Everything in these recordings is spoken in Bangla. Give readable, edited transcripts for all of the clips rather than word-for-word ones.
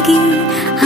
সোহাগী,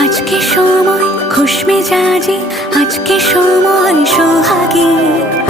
আজকে সময় খুশ মেজাজি, আজকে সময় সোহাগী।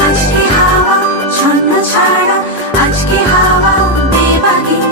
আজকে হাওয়া ছন্ন ছাড়া, আজকে হাওয়া বেবাগী,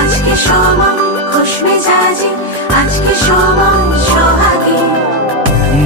আজকে সময় খুশ মেজাজি, আজকে সময় সোহাগী।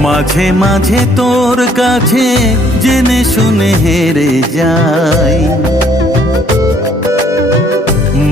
মাঝে মাঝে তোর কাছে জেনে শুনে হেরে যাই,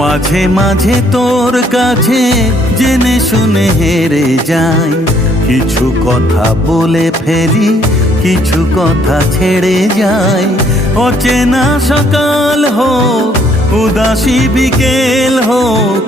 মাঝে মাঝে তোর কাছে জেনে শুনে হেরে যাই। কিছু কথা বলে ফেলি, কিছু কথা ছেড়ে যাই। অচেনা সকাল হোক, উদাসী বিকেল হোক,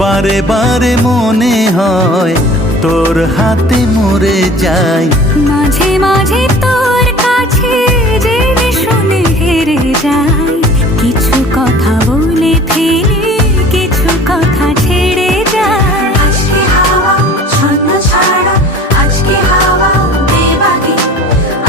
বারে বারে মনে হয় তোর হাতে মরে যাই। মাঝে মাঝে তোর কাছে জেনে শুনে হেরে যাই, কিছু কথা বলে ফেলি, কিছু কথা ছেড়ে যাই। আজকে হাওয়া ছন্ন ছাড়া, আজকে হাওয়া বেবাগী,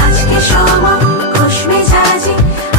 আজকে সময় খুশ মেজাজি,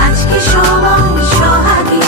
আজকে সময় সোহাগী।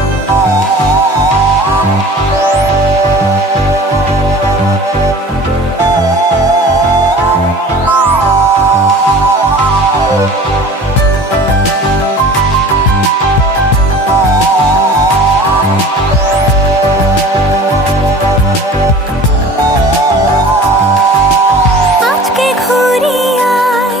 আজকে ঘুরি আয়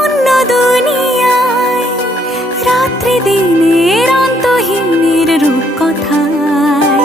অন্য দুনিয়ায়, রাত্রি দিনের অন্তহীনের রূপ কথায়।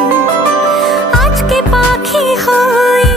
আজকে পাখি হই,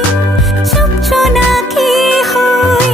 চুপ জোনাকি হই,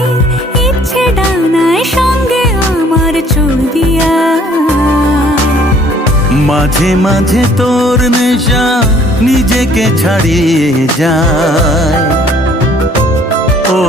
ইচ্ছে ডানায় সঙ্গে আমার চলবি আয়। মাঝে মাঝে তোর নেশা নিজেকে ছাড়িয়ে যায়, ও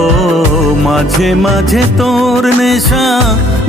মাঝে মাঝে তোর নেশা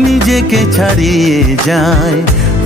নিজেকে ছাড়িয়ে যায়।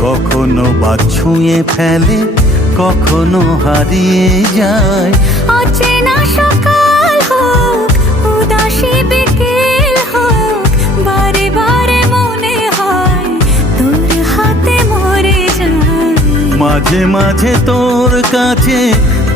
কখনো বা ছুঁয়ে ফেলে, কখনো হারিয়ে যায়। অচেনা সকাল হোক, উদাসী বিকেল হোক, বারে বারে মনে হয় তোর হাতে মরে যায়। মাঝে মাঝে তোর কাছে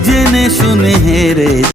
জেনে শুনে হেরে